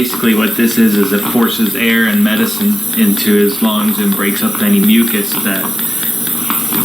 basically what this is it forces air and medicine into his lungs and breaks up any mucus that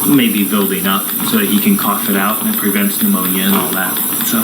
may be building up so that he can cough it out, and it prevents pneumonia and all that. So.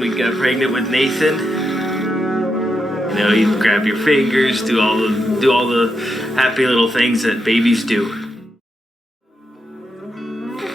We got pregnant with Nathan. You know, you grab your fingers, do all the happy little things that babies do.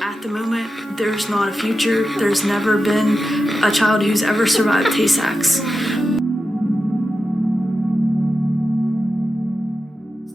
At the moment, there's not a future. There's never been a child who's ever survived Tay-Sachs.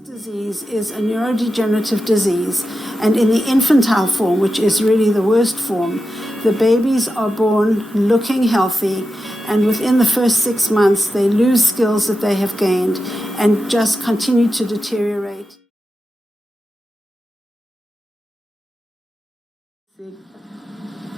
Disease is a neurodegenerative disease, and in the infantile form, which is really the worst form, the babies are born looking healthy, and within the first 6 months, they lose skills that they have gained and just continue to deteriorate.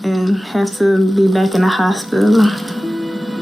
And have to be back in the hospital.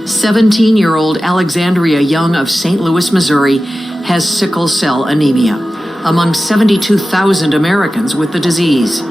17-year-old Alexandria Young of St. Louis, Missouri, has sickle cell anemia, among 72,000 Americans with the disease.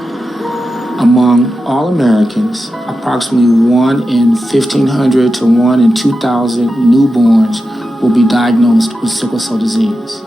Among all Americans, approximately 1 in 1,500 to 1 in 2,000 newborns will be diagnosed with sickle cell disease.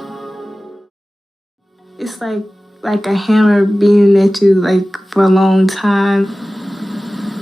It's like a hammer beating at you for a long time.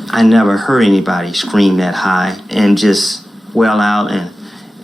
I never heard anybody scream that high and just wail out,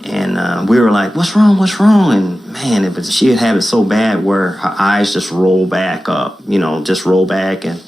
and we were like, what's wrong? And man, she would have it so bad where her eyes just roll back up, just roll back, and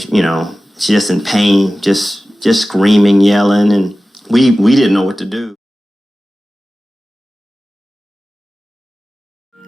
she's just in pain, just screaming, yelling, and we didn't know what to do.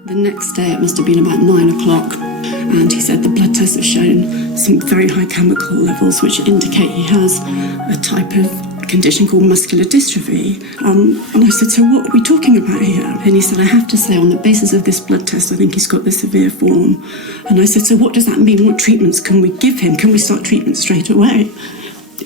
The next day, it must have been about 9 o'clock, and he said the blood tests have shown some very high chemical levels which indicate he has a type of condition called muscular dystrophy. And I said, so what are we talking about here? And he said, I have to say, on the basis of this blood test, I think he's got the severe form. And I said, so what does that mean? What treatments can we give him? Can we start treatment straight away?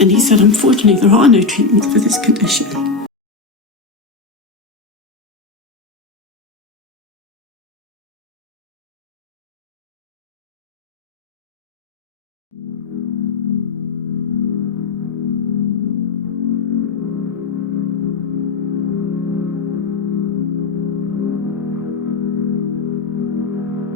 And he said, unfortunately, there are no treatments for this condition.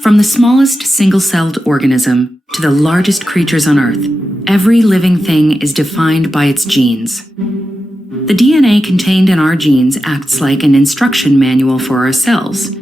From the smallest single-celled organism to the largest creatures on Earth, every living thing is defined by its genes. The DNA contained in our genes acts like an instruction manual for our cells.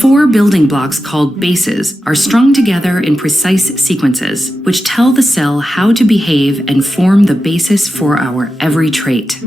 4 building blocks called bases are strung together in precise sequences, which tell the cell how to behave and form the basis for our every trait.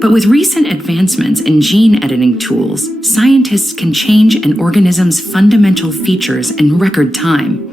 But with recent advancements in gene editing tools, scientists can change an organism's fundamental features in record time.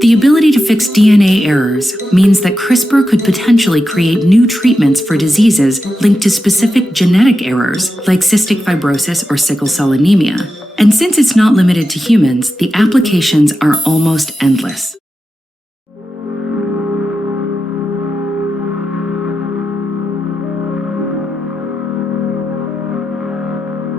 The ability to fix DNA errors means that CRISPR could potentially create new treatments for diseases linked to specific genetic errors like cystic fibrosis or sickle cell anemia. And since it's not limited to humans, the applications are almost endless.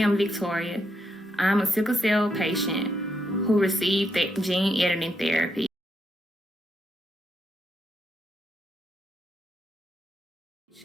I'm Victoria. I'm a sickle cell patient who received the gene editing therapy.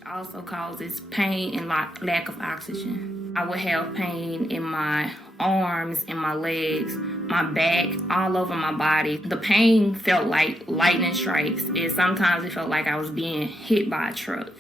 Also causes pain and lack of oxygen. I would have pain in my arms, in my legs, my back, all over my body. The pain felt like lightning strikes, and sometimes it felt like I was being hit by a truck.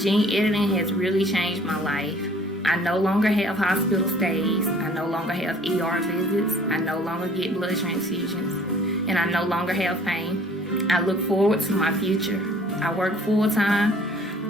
Gene editing has really changed my life. I no longer have hospital stays. I no longer have ER visits. I no longer get blood transfusions, and I no longer have pain. I look forward to my future. I work full-time.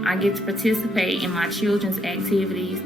I get to participate in my children's activities.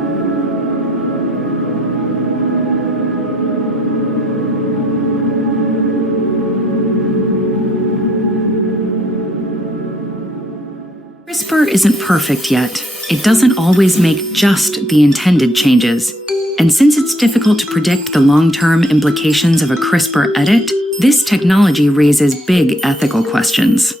CRISPR isn't perfect yet. It doesn't always make just the intended changes. And since it's difficult to predict the long-term implications of a CRISPR edit, this technology raises big ethical questions.